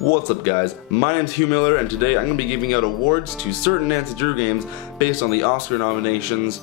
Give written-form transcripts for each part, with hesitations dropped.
What's up guys, my name's Hugh Miller and today I'm going to be giving out awards to certain Nancy Drew games based on the Oscar nominations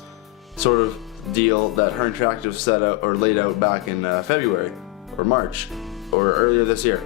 sort of deal that Her Interactive set out or laid out back in February or March or earlier this year.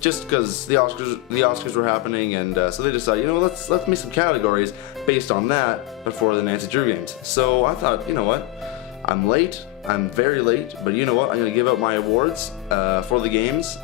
Just because the Oscars were happening and so they decided, let's make some categories based on that before the Nancy Drew games. So I thought, you know what, I'm late, I'm very late, but you know what, I'm going to give out my awards for the games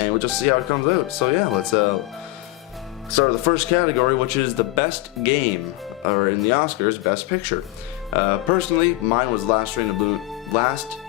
and we'll just see how it comes out. So yeah, let's start with the first category, which is the best game, or in the Oscars, best picture. Personally, mine was Last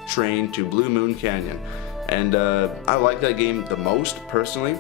Train to Blue Moon Canyon, and I like that game the most personally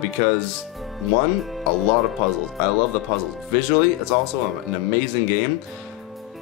because one, a lot of puzzles. I love the puzzles. Visually, it's also an amazing game.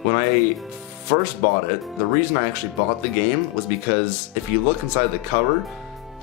When I first bought it, the reason I actually bought the game was because if you look inside the cover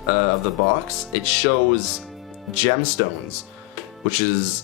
of the box, it shows gemstones, which is,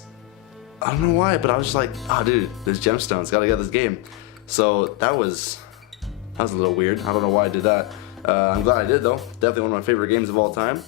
I don't know why, but I was just like, oh dude, there's gemstones, gotta get this game. So that was a little weird. I don't know why I did that. I'm glad I did though. Definitely one of my favorite games of all time.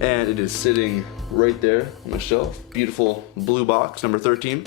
And it is sitting right there on the shelf. Beautiful blue box, number 13.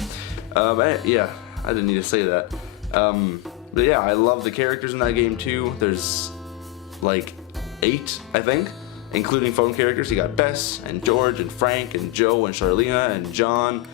Yeah, I didn't need to say that. But yeah, I love the characters in that game too. There's like 8, I think, including phone characters. You got Bess and George and Frank and Joe and Charlena and John.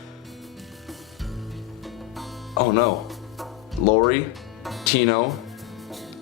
Oh no, Lori, Tino,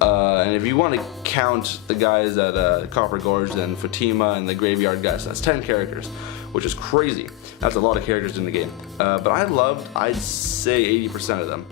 and if you want to count the guys at Copper Gorge, then Fatima and the Graveyard guys, that's 10 characters, which is crazy. That's a lot of characters in the game. But I loved, I'd say 80% of them.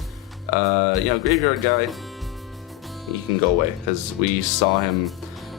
Graveyard guy, he can go away because we saw him.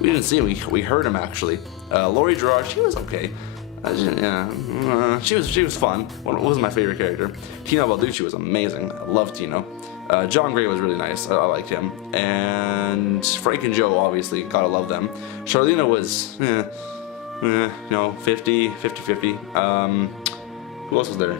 We didn't see him, we heard him actually. Lori Gerard, she was okay. She was fun. Wasn't my favorite character. Tino Balducci was amazing. I love Tino. John Gray was really nice. I liked him. And Frank and Joe, obviously, gotta love them. Charlena was, 50-50. Who else was there?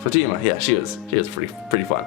Fatima, yeah, she was pretty fun.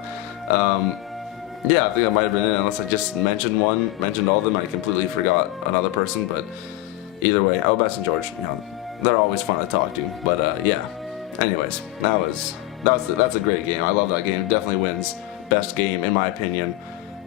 Yeah, I think I might have been in, unless I just mentioned all of them. I completely forgot another person, but either way, Bess and George, they're always fun to talk to. But yeah, anyways, that's a great game. I love that game. It definitely wins best game in my opinion,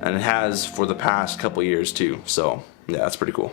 and it has for the past couple years too. So yeah, that's pretty cool.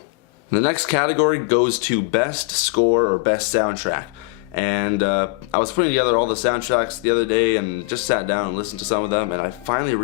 The next category goes to best score or best soundtrack. And I was putting together all the soundtracks the other day and just sat down and listened to some of them, and I finally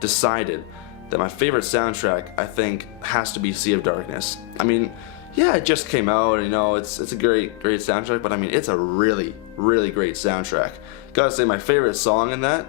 decided that my favorite soundtrack, I think, has to be Sea of Darkness. I mean, yeah, it just came out, and it's a great soundtrack, but I mean, it's a really great soundtrack. Gotta say, my favorite song in that,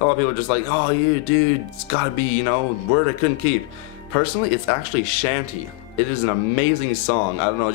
a lot of people are just like, oh, you dude, it's gotta be, Word I Couldn't Keep. Personally, it's actually Shanty. It is an amazing song. I don't know,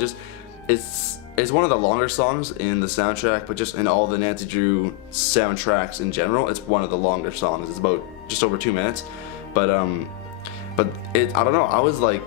it's one of the longer songs in the soundtrack, but just in all the Nancy Drew soundtracks in general, it's one of the longer songs. It's about just over 2 minutes, but I don't know. I was like,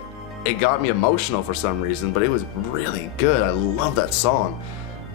it got me emotional for some reason, but it was really good. I love that song.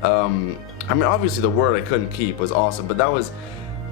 I mean, obviously the Word I Couldn't Keep was awesome, but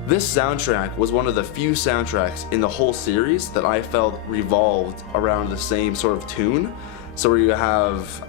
this soundtrack was one of the few soundtracks in the whole series that I felt revolved around the same sort of tune. So where you have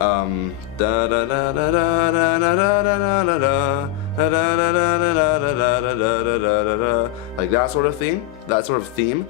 like that sort of theme.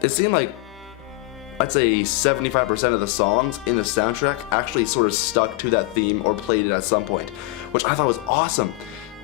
It seemed like, I'd say 75% of the songs in the soundtrack actually sort of stuck to that theme or played it at some point, which I thought was awesome.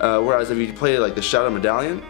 Whereas if you play like the Shadow Medallion,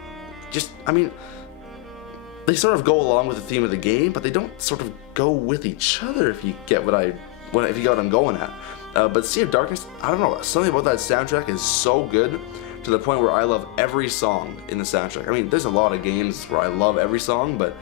they sort of go along with the theme of the game, but they don't sort of go with each other, if you get what I'm going at. But Sea of Darkness, I don't know, something about that soundtrack is so good to the point where I love every song in the soundtrack. I mean, there's a lot of games where I love every song, but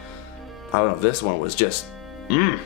I don't know, this one was just, I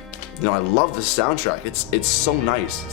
love the soundtrack. It's so nice,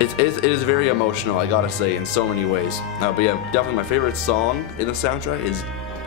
it is very emotional, I gotta say, in so many ways. But yeah, definitely my favorite song in the soundtrack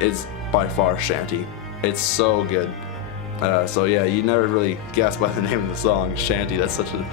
is by far Shanty. It's so good. So yeah, you never really guess by the name of the song, Shanty. That's such a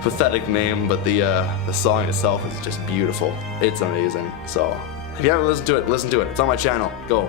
pathetic name, but the song itself is just beautiful. It's amazing. So if you haven't listened to it, listen to it. It's on my channel. Go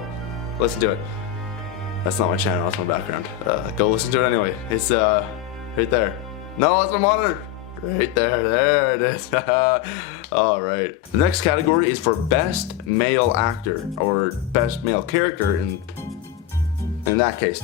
listen to it. That's not my channel, that's my background. Go listen to it anyway. It's right there. No, it's my monitor. Right there, there it is. All right. The next category is for best male actor or best male character in that case.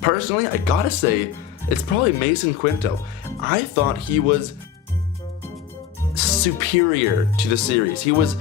Personally, I gotta say, it's probably Mason Quinto. I thought he was superior to the series. He was,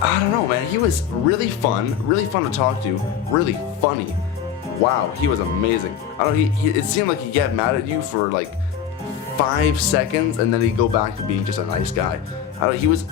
I don't know, man. He was really fun to talk to, really funny. Wow, he was amazing. I don't know, it seemed like he'd get mad at you for like 5 seconds and then he'd go back to being just a nice guy. I don't know, he was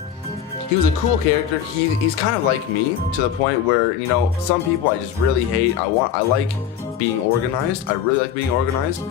a cool character. He's kind of like me to the point where, you know, some people I just really hate. I like being organized. I really like being organized.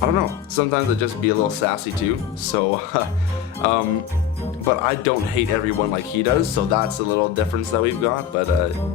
I don't know. Sometimes I just be a little sassy too. So, but I don't hate everyone like he does. So that's a little difference that we've got. But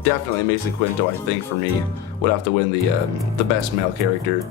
definitely Mason Quinto, I think for me, would have to win the best male character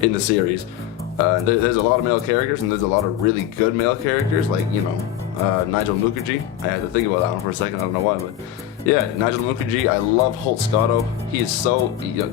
in the series. There's a lot of male characters, and there's a lot of really good male characters, like, you know, Nigel Mukherjee. I had to think about that one for a second. I don't know why, but yeah, Nigel Mukherjee. I love Holt Scotto. He is so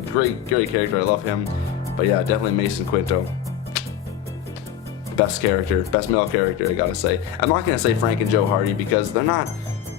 great character. I love him. But yeah, definitely Mason Quinto. Best character, best male character, I gotta say. I'm not gonna say Frank and Joe Hardy because they're not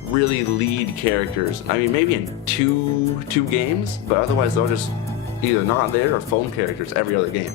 really lead characters. I mean, maybe in two games, but otherwise they're just either not there or phone characters every other game.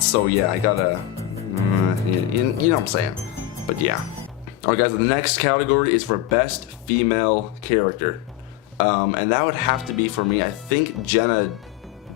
So yeah, I gotta, you know what I'm saying. But yeah. Alright guys, the next category is for best female character. And that would have to be for me, I think, Jenna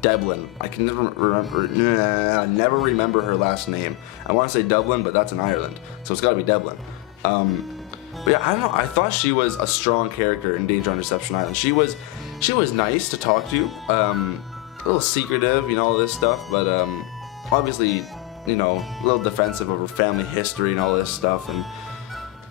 Devlin. I can never remember her last name. I want to say Dublin, but that's in Ireland, so it's got to be Devlin. But yeah, I don't know. I thought she was a strong character in Danger on Deception Island. She was nice to talk to. A little secretive, you know, all this stuff, but obviously, you know, a little defensive of her family history and all this stuff. And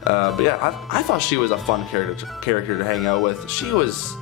but yeah, I thought she was a fun character to hang out with. She was,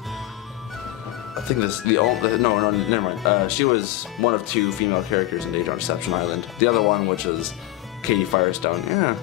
I think no, never mind. She was one of 2 female characters in Danger on Deception Island. The other one, which is Katie Firestone, yeah,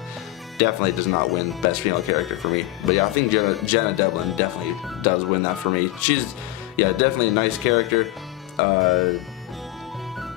definitely does not win best female character for me. But yeah, I think Jenna Devlin definitely does win that for me. She's, yeah, definitely a nice character.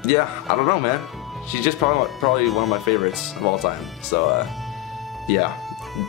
Yeah, I don't know, man. She's just probably one of my favorites of all time. So yeah,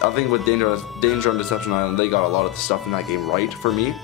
I think with Danger on Deception Island, they got a lot of the stuff in that game right for me.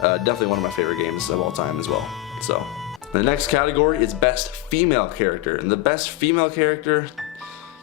Definitely one of my favorite games of all time as well. So the next category is best female character, and the best female character,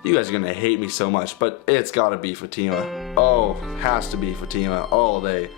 you guys are gonna hate me so much, but it's gotta be Fatima. Oh, has to be Fatima all day.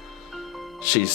She's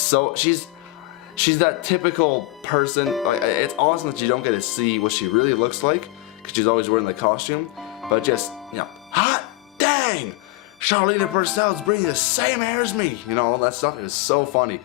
that typical person. Like, it's awesome that you don't get to see what she really looks like because she's always wearing the costume, but just, you know, hot dang, Charlene Purcell's bringing the same hair as me, you know, all that stuff. It was so funny.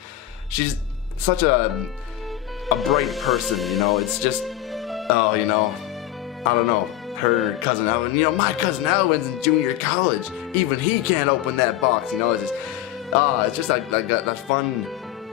She's such a bright person, you know. It's just, oh, you know, I don't know, her cousin Elwin, you know, my cousin Elwin's in junior college, even he can't open that box, you know. It's just like that fun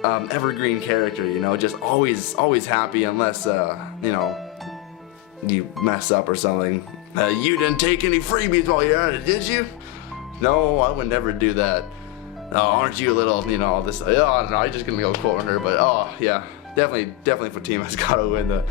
evergreen character, you know, just always happy unless you know, you mess up or something. You didn't take any freebies while you're at it, did you? No, I would never do that. Oh, aren't you a little, you know, this, oh, I don't know, I'm just gonna go quoting her, but oh yeah, definitely Fatima's gotta win the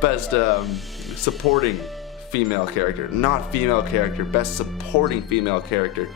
best supporting female character, not female character, best supporting female character.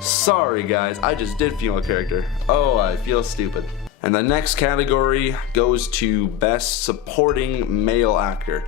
Sorry guys, I just did female character. Oh, I feel stupid. And the next category goes to best supporting male actor.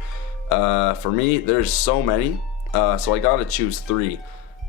For me, there's so many, so I gotta choose 3.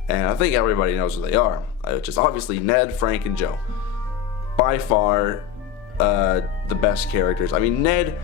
And I think everybody knows what they are, which is obviously Ned, Frank, and Joe. By far, the best characters. I mean, Ned,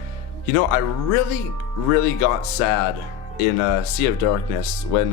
you know, I really got sad in Sea of Darkness when,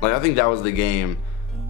like, I think that was the game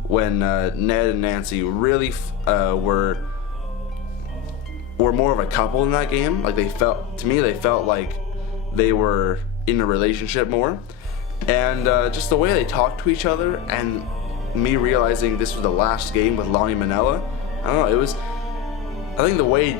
when Ned and Nancy really were more of a couple in that game. Like, they felt like they were in a relationship more. And just the way they talked to each other, and me realizing this was the last game with Lonnie Manella, I don't know, I think the way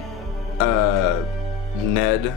Ned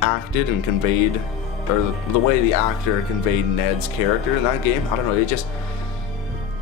acted and conveyed, or the way the actor conveyed Ned's character in that game, I don't know, it just,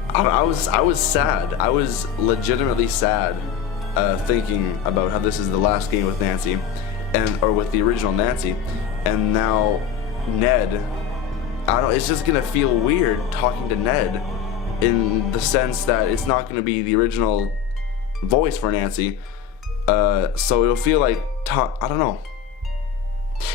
I was sad. I was legitimately sad thinking about how this is the last game with Nancy, or with the original Nancy, and now Ned I don't. It's just gonna feel weird talking to Ned, in the sense that it's not gonna be the original voice for Nancy. So it'll feel like I don't know.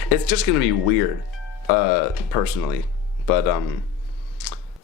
It's just gonna be weird, personally. But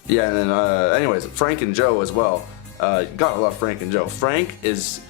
yeah. And then anyways, Frank and Joe as well. Gotta love Frank and Joe. Frank is,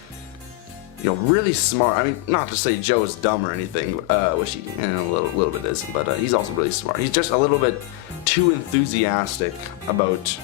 really smart. I mean, not to say Joe's dumb or anything, which he a little bit is, but he's also really smart. He's just a little bit too enthusiastic about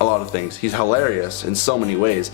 a lot of things. He's hilarious in so many ways.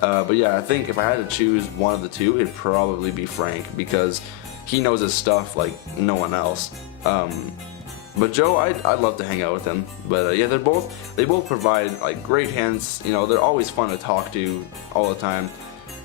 But yeah, I think if I had to choose one of the two, it'd probably be Frank, because he knows his stuff like no one else. But Joe, I'd love to hang out with him. But yeah, they both provide like great hints. They're always fun to talk to all the time.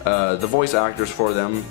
The voice actors for them,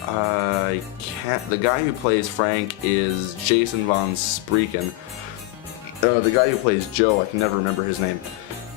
the guy who plays Frank is Jason Von Spreeken. The guy who plays Joe, I can never remember his name.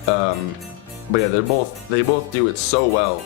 But yeah, they both do it so well,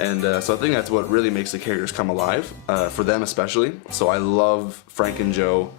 and so I think that's what really makes the characters come alive, for them especially. So I love Frank and Joe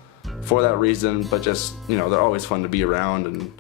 for that reason, but just they're always fun to be around. And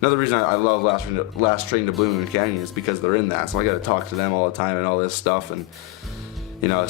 another reason I love Last Train to Blue Moon Canyon is because they're in that, so I got to talk to them all the time and all this stuff, and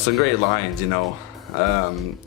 some great lines.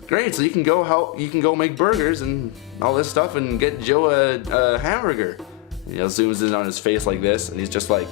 Great, so you can go make burgers and all this stuff and get Joe a hamburger. Zooms in on his face like this, and he's just like,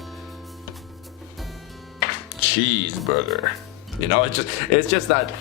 cheeseburger. It's just that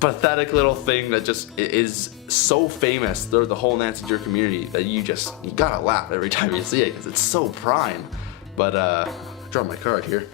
pathetic little thing that just is so famous through the whole Nancy Drew community that you gotta laugh every time you see it, because it's so prime. But I dropped my card here.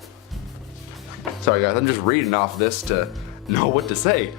Sorry guys, I'm just reading off this to know what to say.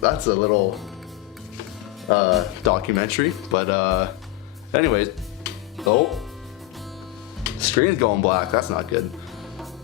That's a little documentary, but anyways. Oh, screen's going black. That's not good.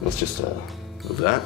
Let's just move that,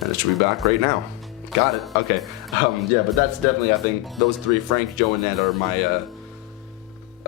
and it should be back right now. Got it. Okay. Yeah, but that's definitely, I think those three, Frank, Joe, and Ned, are my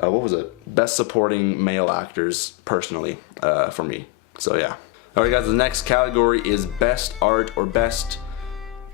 what was it? Best supporting male actors personally, for me. So yeah. All right, guys. The next category is best art or best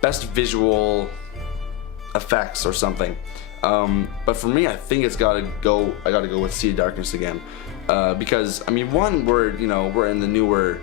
visual effects or something. But for me, I think I gotta go with Sea of Darkness again, because I mean, one, we're in the newer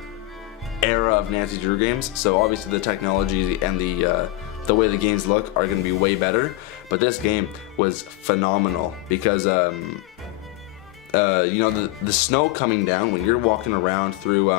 era of Nancy Drew games, so obviously the technology and the way the games look are gonna be way better. But this game was phenomenal because the snow coming down when you're walking around through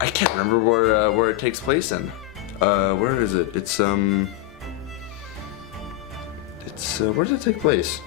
I can't remember where it takes place in. Where is it? It's where does it take place?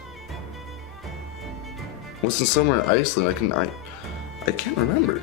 Was it somewhere in Iceland? I can't remember.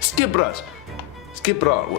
Skipbrot.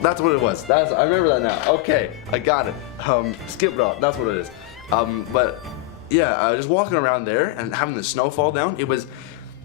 That's what it was. I remember that now. Okay, I got it. Skipbrot. That's what it is. But yeah, just walking around there and having the snow fall down. It was,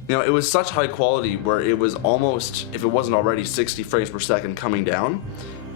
it was such high quality where it was almost, if it wasn't already, 60 frames per second coming down.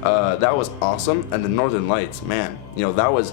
That was awesome. And the Northern Lights, man, that was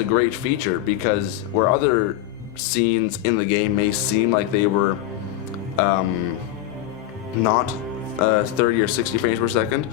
a great feature, because where other scenes in the game may seem like they were not 30 or 60 frames per second,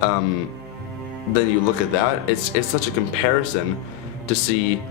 then you look at that, it's such a comparison to see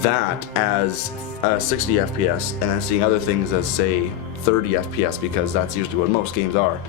that as 60 FPS and then seeing other things as, say, 30 FPS, because that's usually what most games are.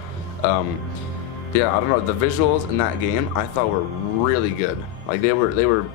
Yeah, I don't know, the visuals in that game I thought were really good. Like they were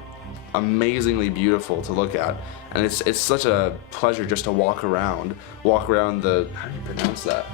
amazingly beautiful to look at, and it's such a pleasure just to walk around the, how do you pronounce that?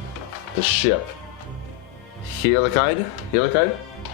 The ship. Helikide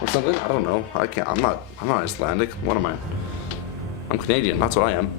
or something? I don't know. I'm not Icelandic. What am I? I'm Canadian. That's what I am.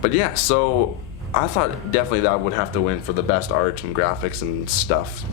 But yeah, so I thought definitely that would have to win for the best art and graphics and stuff.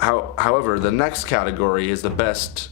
However, the next category is the best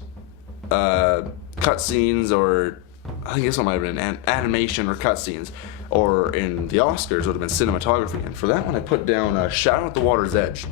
cutscenes, or I think this one might have been animation or cutscenes, or in the Oscars would have been cinematography. And for that one, I put down Shadow at the Water's Edge.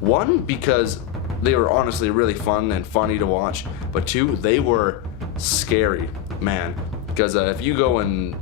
One, because they were honestly really fun and funny to watch, but two, they were scary, man. Because if you go and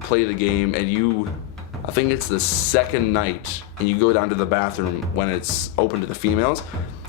play the game and I think it's the second night, and you go down to the bathroom when it's open to the females,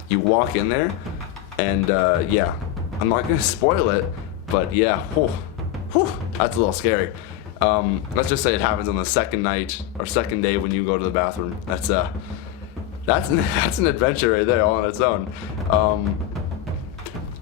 you walk in there, and yeah, I'm not gonna spoil it, But yeah, that's a little scary. Let's just say it happens on the second night or second day when you go to the bathroom. That's an adventure right there all on its own.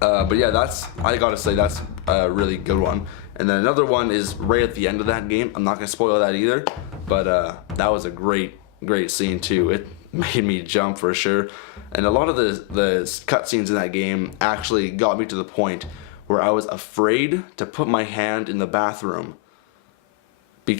But yeah, I gotta say that's a really good one. And then another one is right at the end of that game. I'm not gonna spoil that either, but that was a great scene too. It made me jump for sure. And a lot of the cutscenes in that game actually got me to the point where I was afraid to put my hand in the bathroom to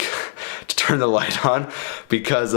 turn the light on, because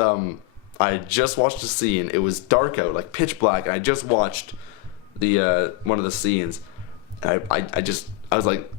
I just watched a scene. It was dark out, like pitch black, and I just watched the one of the scenes. And I was like,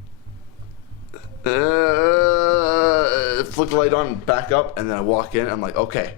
flick the light on, back up, and then I walk in. I'm like, okay,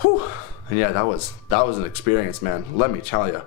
whew. And yeah, that was an experience, man. Let me tell you.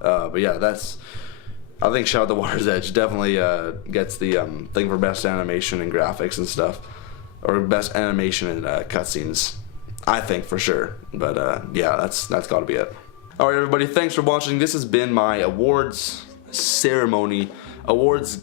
But yeah, I think Shadow of the Water's Edge definitely gets the thing for best animation and graphics and stuff, or best animation and cutscenes. I think for sure. But yeah, that's got to be it. All right, everybody. Thanks for watching. This has been my awards ceremony. This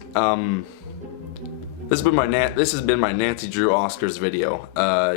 has been my Nancy Drew Oscars video.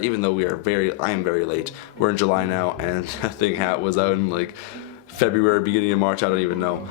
Even though I am very late. We're in July now, and that thing was out in like February, beginning of March. I don't even know.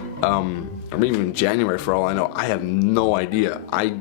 Or even January for all I know. I have no idea. I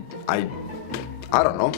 don't know.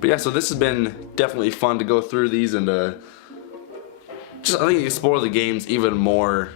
But yeah, so this has been definitely fun to go through these and just I think explore the games even more,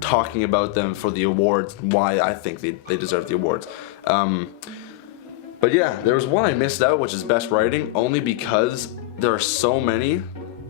talking about them for the awards, why I think they deserve the awards. But yeah, there was one I missed out, which is best writing, only because there are so many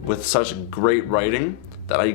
with such great writing that I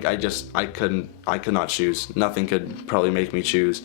could not choose. Nothing could probably make me choose.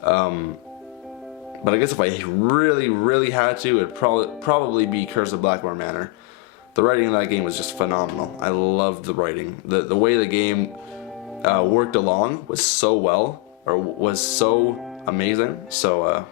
But I guess if I really had to, it'd probably be Curse of Blackmore Manor. The writing in that game was just phenomenal. I loved the writing. The way the game worked along was so amazing. So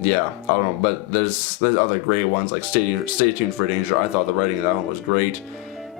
yeah, I don't know. But there's other great ones like Stay Tuned for Danger. I thought the writing in that one was great.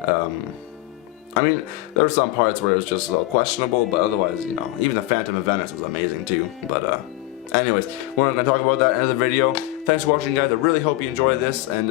I mean, there were some parts where it was just a little questionable, but otherwise, you know, even the Phantom of Venice was amazing too. But anyways, we're not going to talk about that in the video. Thanks for watching, guys. I really hope you enjoy this, and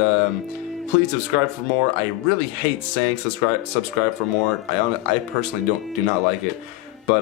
please subscribe for more. I really hate saying subscribe for more. I personally do not like it, but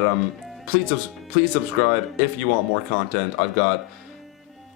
please subscribe if you want more content. I've got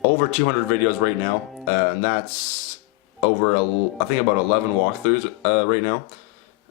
over 200 videos right now, and that's over I think about 11 walkthroughs right now.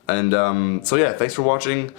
And so yeah, thanks for watching.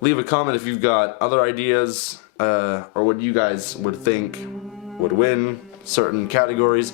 Leave a comment if you've got other ideas, or what you guys would think would win certain categories.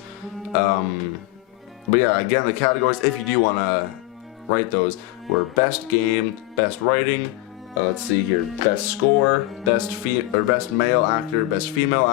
But yeah, again, the categories, if you do want to write those, were best game, best writing, let's see here, best score, best male actor, best female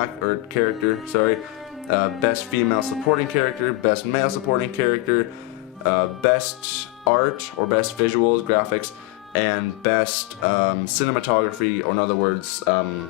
character, sorry, best female supporting character, best male supporting character, best art or best visuals, graphics, and best cinematography, or in other words, not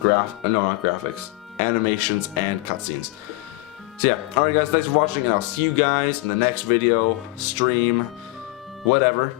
graphics, animations and cutscenes. So yeah, alright guys, thanks for watching, and I'll see you guys in the next video, stream, whatever.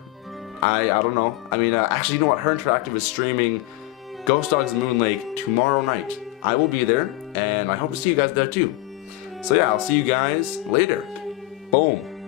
I don't know. I mean, actually, you know what? Her Interactive is streaming Ghost Dogs Moon Lake tomorrow night. I will be there, and I hope to see you guys there too. So yeah, I'll see you guys later. Boom.